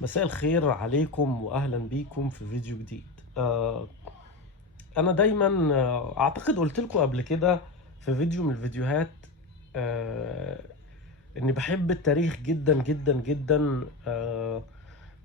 مساء الخير عليكم واهلا بيكم في فيديو جديد. انا دايما اعتقد قلت لكم قبل كده في فيديو من الفيديوهات آه، اني بحب التاريخ جدا جدا جدا،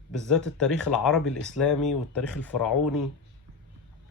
بالذات التاريخ العربي الاسلامي والتاريخ الفرعوني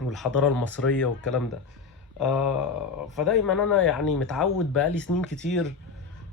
والحضارة المصرية والكلام ده. فدايما انا يعني متعود بقالي سنين كتير.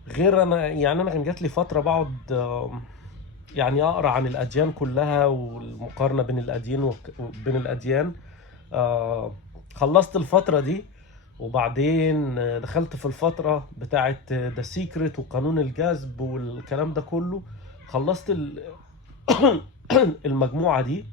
غير انا كان جات لي فترة بقعد يعني اقرا عن الاديان كلها والمقارنه بين الاديان وبين الاديان. آه خلصت الفتره دي، وبعدين دخلت في الفتره بتاعه ذا سيكريت وقانون الجذب والكلام ده كله. خلصت المجموعه دي،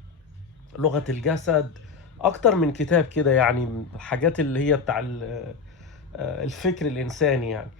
لغه الجسد، اكتر من كتاب كده، يعني من الحاجات اللي هي بتاع الفكر الانساني يعني.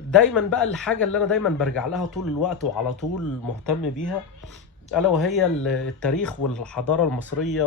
دايما بقى الحاجه اللي انا دايما برجع لها طول الوقت وعلى طول مهتم بيها، ألا وهي التاريخ والحضارة المصرية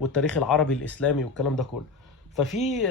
والتاريخ العربي الإسلامي والكلام ده كله. ففي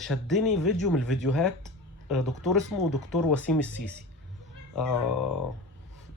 شدني فيديو من الفيديوهات، دكتور اسمه دكتور وسيم السيسي. آه،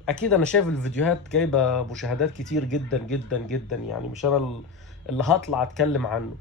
أكيد أنا شايف الفيديوهات جايبة مشاهدات كتير جدا جدا جدا، يعني مش أنا اللي هطلع أتكلم عنه.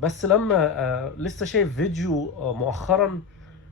بس لما لسه شايف فيديو مؤخرا،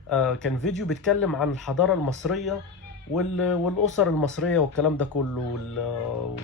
كان فيديو بيتكلم عن الحضارة المصرية والأسر المصرية والكلام ده كله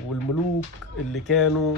والملوك اللي كانوا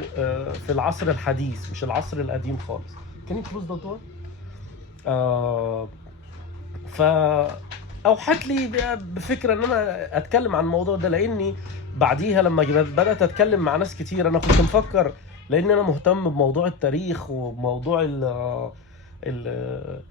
في العصر الحديث، مش العصر القديم خالص. كان يكروز ده دور آه ف اوحت لي بفكره ان انا اتكلم عن الموضوع ده، لاني بعديها لما بدات اتكلم مع ناس كتير انا كنت مفكر، لان انا مهتم بموضوع التاريخ وموضوع ال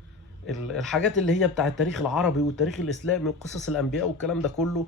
الحاجات اللي هي بتاع التاريخ العربي والتاريخ الاسلامي وقصص الانبياء والكلام ده كله.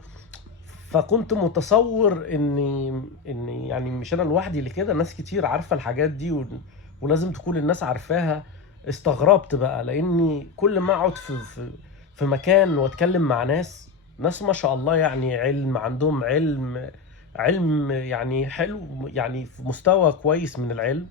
فكنت متصور اني يعني مش انا لوحدي اللي كده، ناس كتير عارفه الحاجات دي ولازم تكون الناس عارفاها. استغربت بقى، لاني كل ما اقعد في مكان واتكلم مع ناس ما شاء الله، يعني عندهم علم يعني حلو، يعني في مستوى كويس من العلم.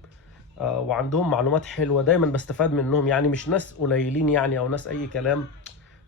وعندهم معلومات حلوه دايما بستفاد منهم، يعني مش ناس قليلين يعني او ناس اي كلام.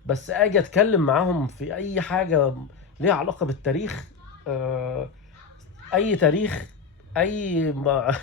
بس اجي اتكلم معاهم في اي حاجه ليها علاقه بالتاريخ، آه، اي تاريخ، اي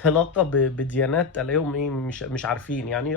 علاقه بديانات، الاقيهم ايه، مش عارفين يعني.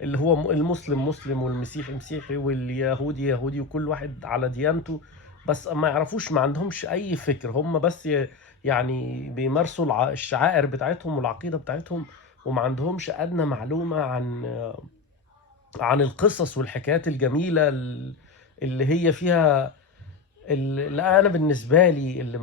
اللي هو المسلم مسلم والمسيحي مسيحي واليهودي يهودي وكل واحد على ديانته، بس ما يعرفوش، ما عندهمش اي فكر. هم بس يعني بيمارسوا الشعائر بتاعتهم والعقيده بتاعتهم، وما عندهمش ادنى معلومه عن القصص والحكايات الجميلة اللي هي فيها، اللي انا بالنسبة لي اللي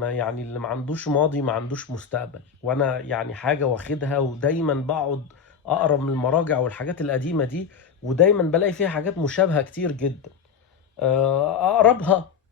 ما عندوش ماضي ما عندوش مستقبل. وانا يعني حاجة واخدها، ودايما بقعد اقرا من المراجع والحاجات القديمة دي، ودايما بلاقي فيها حاجات مشابهة كتير جدا.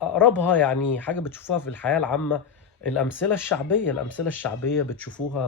اقربها يعني حاجة بتشوفوها في الحياة العامة، الامثلة الشعبية بتشوفوها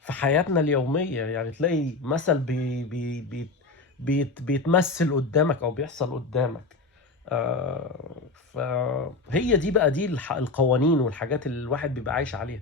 في حياتنا اليومية. يعني تلاقي مثل بيتمثل قدامك او بيحصل قدامك. فهي دي بقى، دي القوانين والحاجات اللي الواحد بيبقى عايش عليها.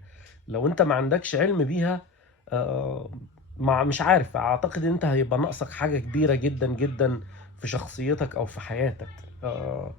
لو انت ما عندكش علم بيها، آه، مش عارف، اعتقد ان انت هيبقى ناقصك حاجة كبيرة جدا جدا في شخصيتك او في حياتك. آه،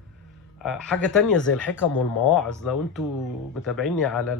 حاجة تانية زي الحكم والمواعظ، لو انتوا متابعيني على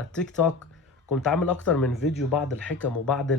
التيك توك، كنت عامل اكتر من فيديو بعد الحكم وبعد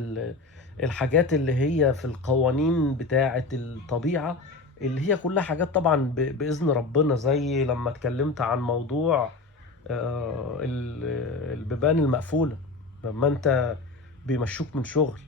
الحاجات اللي هي في القوانين بتاعة الطبيعة، اللي هي كلها حاجات طبعا بإذن ربنا. زي لما اتكلمت عن موضوع البيبان المقفولة لما انت بيمشوك من شغل.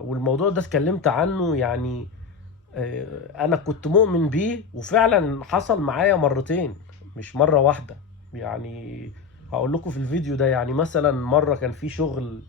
والموضوع ده اتكلمت عنه يعني. انا كنت مؤمن بيه، وفعلا حصل معايا مرتين مش مرة واحدة يعني. هقول لكم في الفيديو ده، يعني مثلا مرة كان في شغل،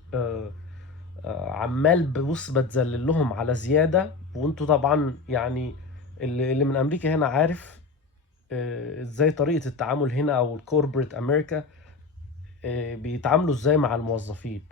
عمال ببص بتذلل لهم على زيادة، وانتوا طبعا يعني اللي من امريكا هنا عارف ازاي طريقة التعامل هنا، او الكوربريت امريكا بيتعاملوا ازاي مع الموظفين.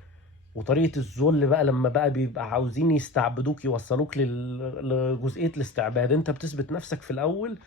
وطريقة الذل بقى لما بقى بيبقى عاوزين يستعبدوك، يوصلوك لجزئية الاستعباد. انت بتثبت نفسك في الاول،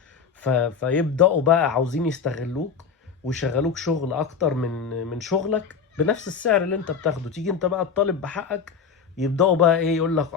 فيبدأوا بقى عاوزين يستغلوك ويشغلوك شغل اكتر من شغلك بنفس السعر اللي انت بتاخده. تيجي انت بقى تطالب بحقك، يبدأوا بقى ايه، يقول لك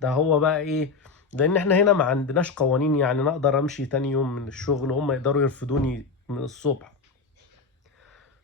ده هو بقى ايه، لان احنا هنا ما عندناش قوانين، يعني انا اقدر امشي تاني يوم من الشغل وهم يقدروا يرفدوني من الصبح.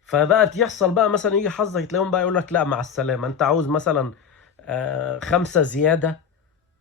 فبقى يحصل بقى مثلا يجي حظك تلاقيهم بقى يقول لك لا مع السلامه، انت عاوز مثلا 5 زياده،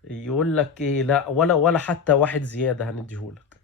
يقول لك ايه لا، ولا حتى واحد زياده هنديهولك.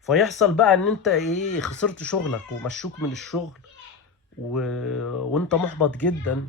فيحصل بقى ان انت ايه، خسرت شغلك ومشوك من الشغل و... وانت محبط جدا.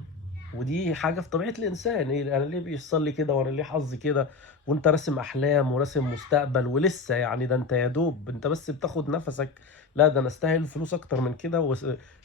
ودي حاجة في طبيعة الإنسان، إيه أنا ليه بيحصل لي كده وأنا ليه حظي كده؟ وأنت راسم أحلام وراسم مستقبل ولسه، يعني ده أنت يا دوب أنت بس بتاخد نفسك. لا ده أنا أستاهل فلوس أكتر من كده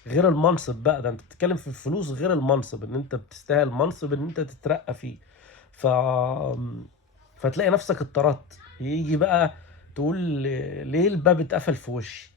غير المنصب بقى، ده أنت بتتكلم في الفلوس غير المنصب، إن أنت بتستاهل منصب إن أنت تترقى فيه. ف فتلاقي نفسك اتطردت، يجي بقى تقول ليه الباب اتقفل في وشي.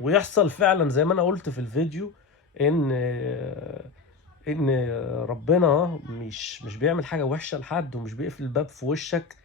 ويحصل فعلا زي ما انا قلت في الفيديو ان ان ربنا مش بيعمل حاجه وحشه لحد، ومش بيقفل الباب في وشك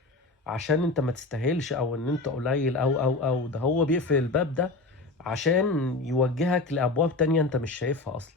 عشان انت ما تستاهلش او ان انت قليل او ده هو بيقفل الباب ده عشان يوجهك لابواب تانية انت مش شايفها اصلا.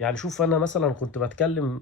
يعني شوف انا مثلا كنت بتكلم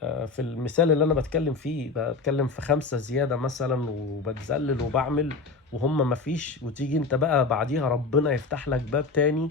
في المثال اللي انا بتكلم فيه، بتكلم في 5 زيادة مثلا وبتذلل وبعمل وهم مفيش، وتيجي انت بقى بعديها ربنا يفتح لك باب تاني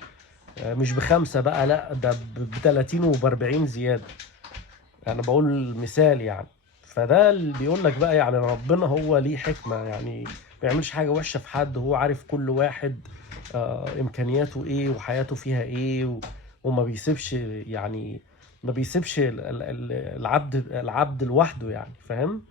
مش ب5 بقى، لا ده ب30 وب40 زيادة. انا بقول مثال يعني. فده اللي بيقول لك بقى يعني ربنا هو ليه حكمة، يعني ما بيعملش حاجة وحشة في حد، هو عارف كل واحد امكانياته ايه وحياته فيها ايه وما بيسيبش يعني، ما بيسيبش العبد لوحده يعني، فاهم؟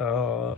آه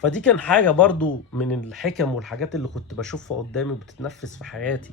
فدي كان حاجة برضو من الحكم والحاجات اللي كنت بشوفها قدامي وبتتنفس في حياتي.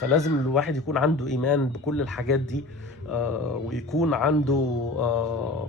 فلازم الواحد يكون عنده إيمان بكل الحاجات دي، ويكون عنده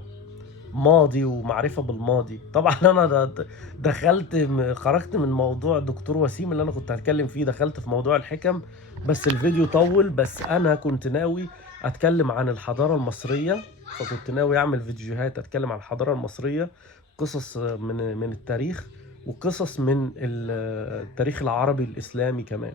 ماضي ومعرفة بالماضي. طبعا أنا دخلت خرجت من موضوع دكتور وسيم اللي أنا كنت هتكلم فيه، دخلت في موضوع الحكم، بس الفيديو طول. بس أنا كنت ناوي أتكلم عن الحضارة المصرية، فكنت ناوي أعمل فيديوهات أتكلم عن الحضارة المصرية، قصص من التاريخ وقصص من التاريخ العربي الإسلامي كمان.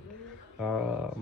آه،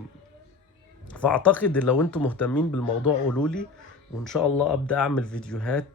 فاعتقد لو انتم مهتمين بالموضوع قولوا لي، وان شاء الله ابدا اعمل فيديوهات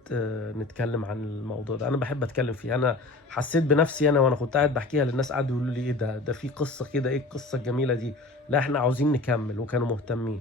نتكلم عن الموضوع ده. انا بحب اتكلم فيه، انا حسيت بنفسي انا وانا كنت قاعد بحكيها للناس قعدوا يقولوا لي ايه ده في قصة كده، ايه القصة الجميلة دي؟ لا احنا عاوزين نكمل، وكانوا مهتمين.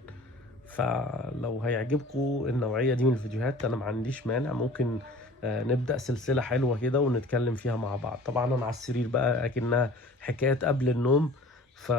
فلو هيعجبكم النوعية دي من الفيديوهات انا ما عنديش مانع، ممكن نبدأ سلسلة حلوة كده ونتكلم فيها مع بعض. طبعا انا على السرير بقى اكنها حكايات قبل النوم. ف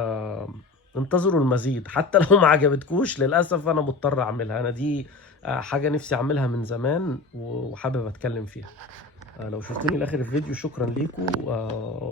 انتظروا المزيد، حتى لو ما عجبتكوش للأسف أنا مضطر أعملها. أنا دي حاجة نفسي أعملها من زمان وحابب أتكلم فيها. لو شفتوني لآخر الفيديو شكرا ليكم،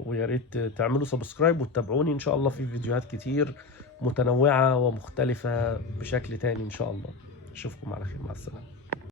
ويا ريت تعملوا سبسكرايب وتتابعوني إن شاء الله في فيديوهات كتير متنوعة ومختلفة بشكل تاني إن شاء الله. أشوفكم على خير، مع السلامة.